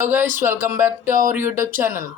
Hello guys, welcome back to our YouTube channel.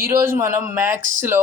ఈరోజు మనం మ్యాథ్స్లో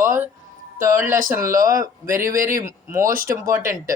థర్డ్ లెసన్లో వెరీ మోస్ట్ ఇంపార్టెంట్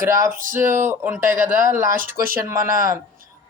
గ్రాఫ్స్ ఉంటాయి కదా. లాస్ట్ క్వశ్చన్ మన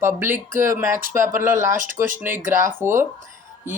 పబ్లిక్ మ్యాథ్స్ పేపర్లో లాస్ట్ క్వశ్చన్ ఈ గ్రాఫ్.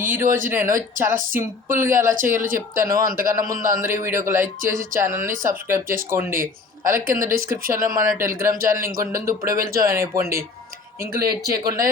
ఈరోజు నేను చాలా సింపుల్గా ఎలా చేయాలో చెప్తాను. అంతకన్నా ముందు అందరూ ఈ వీడియోకి లైక్ చేసి ఛానల్ని సబ్స్క్రైబ్ చేసుకోండి. అలాగే కింద డిస్క్రిప్షన్లో మన టెలిగ్రామ్ ఛానల్ లింక్ ఉంటుంది, ఇప్పుడే వెళ్ళి జాయిన్ అయిపోండి. ఇంక లేట్ చేయకుండా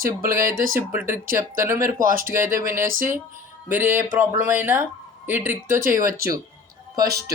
సింపుల్గా అయితే సింపుల్ ట్రిక్ చెప్తాను. మీరు ఫాస్ట్గా అయితే వినేసి మీరు ఏ ప్రాబ్లం అయినా ఈ ట్రిక్తో చేయవచ్చు. ఫస్ట్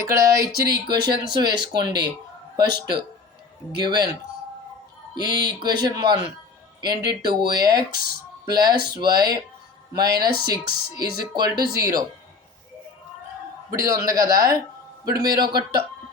ఇక్కడ ఇచ్చిన ఈక్వేషన్స్ వేసుకోండి. ఫస్ట్ గివెన్ ఈ ఈక్వేషన్ 1 ఏంటి, 2x + y - 6 = 0. ఇప్పుడు ఇది ఉంది కదా. ఇప్పుడు మీరు ఒక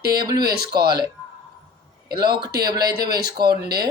టేబుల్ వేసుకోవాలి. ఇలా ఒక టేబుల్ అయితే వేసుకోండి.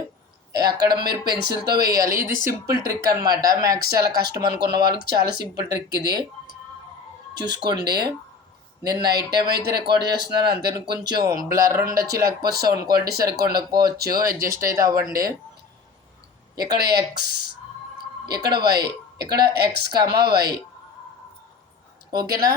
అక్కడ మీరు పెన్సిల్తో వేయాలి. ఇది సింపుల్ ట్రిక్ అనమాట. మ్యాథ్స్ చాలా కష్టం అనుకున్న వాళ్ళకి చాలా సింపుల్ ట్రిక్ ఇది. చూసుకోండి, నేను నైట్ టైం అయితే రికార్డ్ చేస్తున్నాను, అంతే కొంచెం బ్లర్ ఉండొచ్చు, లేకపోతే సౌండ్ క్వాలిటీ సరిగ్గా ఉండకపోవచ్చు, అడ్జస్ట్ అయితే అవ్వండి. ఇక్కడ ఎక్స్, ఇక్కడ వై, ఇక్కడ ఎక్స్, వై. ఓకేనా?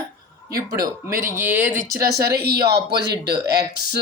ఇప్పుడు మీరు ఏది ఇచ్చినా సరే ఈ ఆపోజిట్ ఎక్స్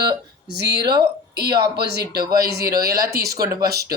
0, ఈ ఆపోజిట్ వై 0 ఇలా తీసుకోండి ఫస్ట్.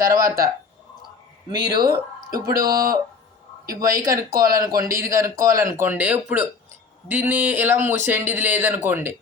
తర్వాత మీరు ఇప్పుడు ఈ వై కనుక్కోవాలనుకోండి, ఇది కనుక్కోవాలనుకోండి. ఇప్పుడు దీన్ని ఇలా మూసేయండి, ఇది లేదనుకోండి.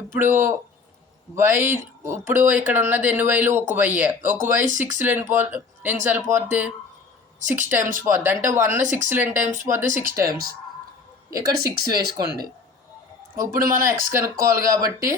ఇప్పుడు వై, ఇప్పుడు ఇక్కడ ఉన్నది ఎన్ని వైలు, ఒక వైయే. ఒక వై 6 ఎన్నిసార్లు పోద్ది, 6 టైమ్స్ పోద్ది. అంటే 1 6 ఎన్ని టైమ్స్ పోద్ది, 6 టైమ్స్. ఇక్కడ 6 వేసుకోండి. ఇప్పుడు మనం ఎక్స్ కనుక్కోవాలి కాబట్టి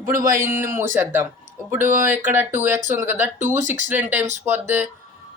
ఇప్పుడు వైని మూసేద్దాం. ఇప్పుడు ఇక్కడ 2x ఉంది కదా, 2 6 ఎన్ని టైమ్స్ పోద్ది,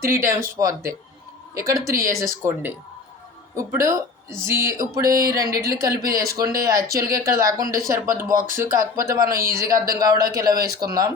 3 టైమ్స్ పోద్ది. ఇక్కడ 3 వేసేసుకోండి. ఇప్పుడు ఈ రెండింటిని కలిపి వేసుకోండి. యాక్చువల్గా ఇక్కడ దాకా ఉంటే సరిపోద్ది బాక్స్, కాకపోతే మనం ఈజీగా అర్థం కావడానికి ఇలా వేసుకుందాం.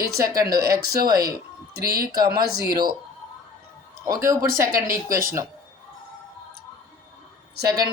ఇది సెకండ్ ఎక్స్ వై 3, 0. ఓకే, ఇప్పుడు సెకండ్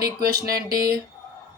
ఈక్వేషన్ ఏంటి,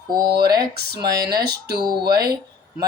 4x - 2y -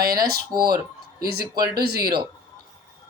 4 = 0.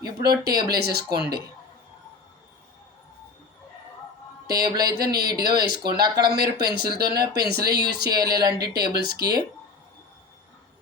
ఇప్పుడు టేబుల్ వేసేసుకోండి. టేబుల్ అయితే నీట్గా వేసుకోండి. అక్కడ మీరు పెన్సిలే యూజ్ చేయాలి ఇలాంటి టేబుల్స్కి.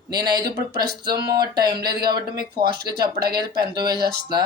నేనైతే ఇప్పుడు ప్రస్తుతం టైం లేదు కాబట్టి మీకు ఫాస్ట్గా చెప్పడానికి అయితే పెన్తో వేసేస్తున్నా.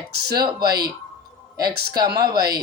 X Y, Y.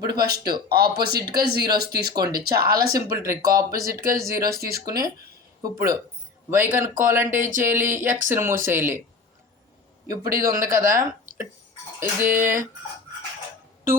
ఇప్పుడు ఫస్ట్ ఆపోజిట్గా జీరోస్ తీసుకోండి. చాలా సింపుల్ ట్రిక్. ఆపోజిట్గా జీరోస్ తీసుకుని ఇప్పుడు వై కనుక్కోవాలంటే ఏం చేయాలి, ఎక్స్ని మూసేయాలి. ఇప్పుడు ఇది ఉంది కదా, ఇది 2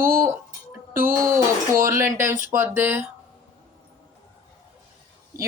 4 ఎన్ని టైమ్స్ పోద్ది.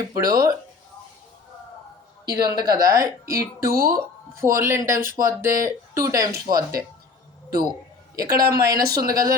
ఇప్పుడు ఇది ఉంది కదా, ఈ 2 4 ఎన్ని టైమ్స్ పోద్ది, 2 టైమ్స్ పోద్ది. 2 ఇక్కడ మైనస్ ఉంది కదా,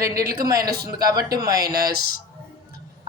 రెండింటికి మైనస్ ఉంది కాబట్టి మైనస్.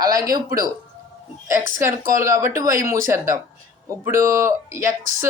అలాగే ఇప్పుడు ఎక్స్ కనుక్కోవాలి కాబట్టి వై మూసేద్దాం. ఇప్పుడు ఎక్స్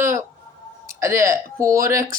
అదే 4x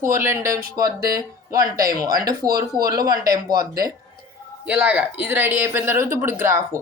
4 ఎన్ని టైమ్స్ పోద్ది, 1 టైము. అంటే 4 4లో 1 టైం పోద్ది. ఇలాగా ఇది రెడీ అయిపోయిన తర్వాత ఇప్పుడు గ్రాఫ్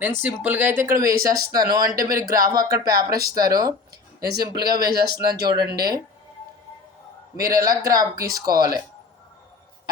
నేను సింపుల్గా అయితే ఇక్కడ వేసేస్తున్నాను. అంటే మీరు గ్రాఫ్ అక్కడ పేపర్ ఇస్తారు, నేను సింపుల్గా వేసేస్తున్నాను. చూడండి, మీరు ఎలా గ్రాఫ్ గీసుకోవాలి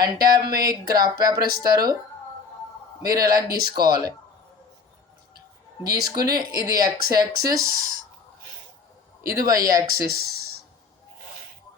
అంటే మీ గ్రాఫ్ పేపర్ ఇస్తారు, మీరు ఎలా గీసుకోవాలి. గీసుకుని ఇది ఎక్స్ యాక్సిస్, ఇది వై యాక్సిస్,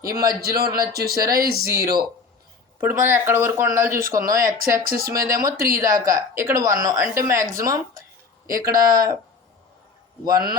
ఈ మధ్యలో ఉన్నది చూసారా, ఈ 0. ఇప్పుడు మనం ఎక్కడి వరకు ఉండాలి చూసుకుందాం. ఎక్స్ యాక్సిస్ మీద ఏమో 3 దాకా, ఇక్కడ 1. అంటే మ్యాక్సిమం ఇక్కడ 1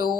2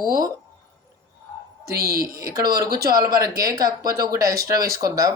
3 ఇక్కడ వరకు చాలా వరకే, కాకపోతే ఒకటి ఎక్స్ట్రా వేసుకుందాం.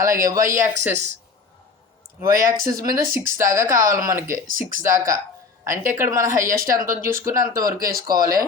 అలాగే వై యాక్సిస్ మీద 6 దాకా కావాలి మనకి, 6 దాకా. అంటే ఇక్కడ మన హైయెస్ట్ ఎంత చూసుకుని అంతవరకు వేసుకోవాలి.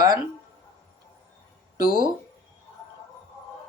1 2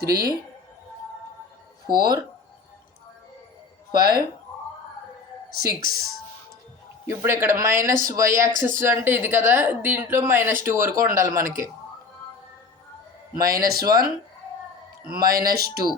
3 4 5 6. ఇప్పుడు ఇక్కడ మైనస్ వై యాక్సిస్ అంటే ఇది కదా, దీంట్లో -2 వరకు ఉండాలి మనకి. -1 -2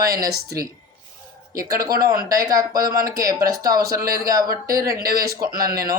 -3 ఇక్కడ కూడా ఉంటాయి, కాకపోతే మనకి ప్రస్తుతం అవసరం లేదు కాబట్టి 2 వేసుకుంటున్నాను నేను.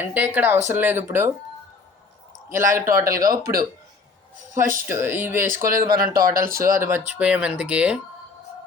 అంటే ఇక్కడ అవసరం లేదు. ఇప్పుడు ఇలాగ టోటల్గా ఇప్పుడు ఫస్ట్ ఇది వేసుకోలేదు మనం టోటల్స్, అది మర్చిపోయాం ఎంతకి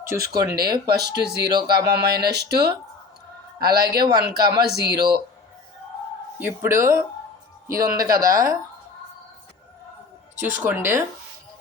చూసుకోండి. ఫస్ట్ 0, -2 అలాగే 1, 0. ఇప్పుడు ఇది ఉంది కదా చూసుకోండి.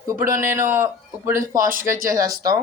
ఇప్పుడు ఫాస్ట్గా చేసేస్తాం.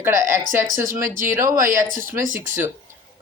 ఇక్కడ x యాక్సిస్ మీద 0, y యాక్సిస్ మీద 6.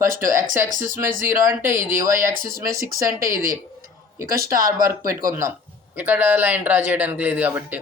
ఫస్ట్ x యాక్సిస్ మీద 0 అంటే ఇది, y యాక్సిస్ మీద 6 అంటే ఇది. ఇక స్టార్ మార్క్ పెట్టుకుందాం, ఇక్కడ లైన్ డ్రా చేయడానికి లేదు కాబట్టి.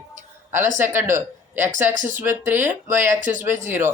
అలా సెకండ్ x యాక్సిస్ మీద 3, y యాక్సిస్ మీద 0.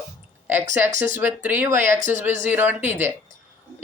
x యాక్సిస్ మీద 3, y యాక్సిస్ మీద 0 అంటే ఇదే.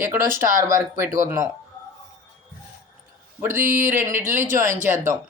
ఇక్కడ స్టార్ మార్క్ పెట్టుకుందాం. ఇప్పుడు ఈ రెండింటిని జాయిన్ చేద్దాం.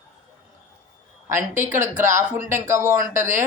అంటే ఇక్కడ గ్రాఫ్ ఉంటే ఇంకా బాగుంటుంది,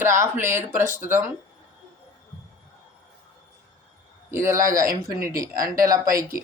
గ్రాఫ్ లేదు ప్రస్తుతం. ఇది ఇలాగా ఇన్ఫినిటీ అంటే ఇలా పైకి,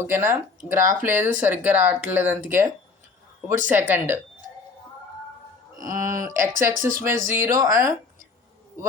ఓకేనా. గ్రాఫ్ లేదు, సరిగ్గా రావట్లేదు అందుకే. ఇప్పుడు సెకండ్ x యాక్సిస్ మీద 0,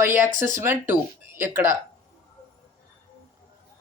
y యాక్సిస్ మీద 2 ఇక్కడ.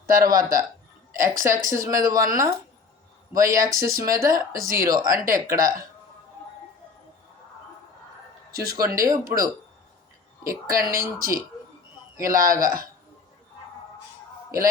తర్వాత x యాక్సిస్ మీద 1, y యాక్సిస్ మీద 0 అంటే ఇక్కడ చూసుకోండి. ఇప్పుడు ఇక్కడి నుంచి ఇలా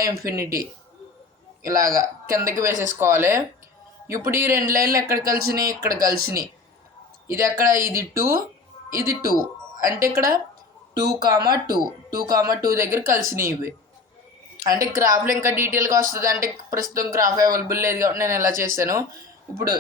ఇన్ఫినిటీ ఇలాగా కిందకి వేసేసుకోవాలి. ఇప్పుడు ఈ రెండు లైన్లు ఎక్కడ కలిసినాయి, ఇక్కడ కలిసినాయి. ఇది ఎక్కడ, ఇది 2, ఇది 2 అంటే ఇక్కడ 2, 2 దగ్గర కలిసినాయి ఇవి. అంటే గ్రాఫ్లో ఇంకా డీటెయిల్గా వస్తుంది, అంటే ప్రస్తుతం గ్రాఫ్ అవైలబుల్ లేదు కాబట్టి నేను ఇలా చేశాను. ఇప్పుడు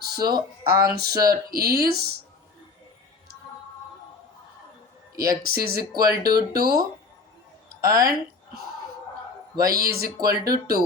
so answer is x is equal to 2 and y is equal to 2.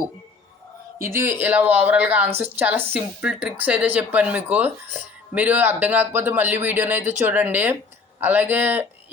ఇది ఇలా ఓవరాల్గా ఆన్సర్స్, చాలా సింపుల్ ట్రిక్స్ అయితే చెప్పాను మీకు. మీరు అర్థం కాకపోతే మళ్ళీ వీడియోని అయితే చూడండి. అలాగే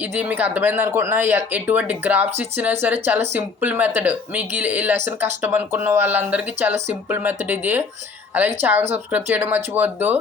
ఇది మీకు అర్థమైంది అనుకుంటున్నా. ఎటువంటి గ్రాఫ్స్ ఇచ్చినా సరే చాలా సింపుల్ మెథడ్. మీకు ఈ లెసన్ కష్టం అనుకున్న వాళ్ళందరికీ చాలా సింపుల్ మెథడ్ ఇది. అలాగే ఛానల్ సబ్స్క్రైబ్ చేయడం మర్చిపోవద్దు.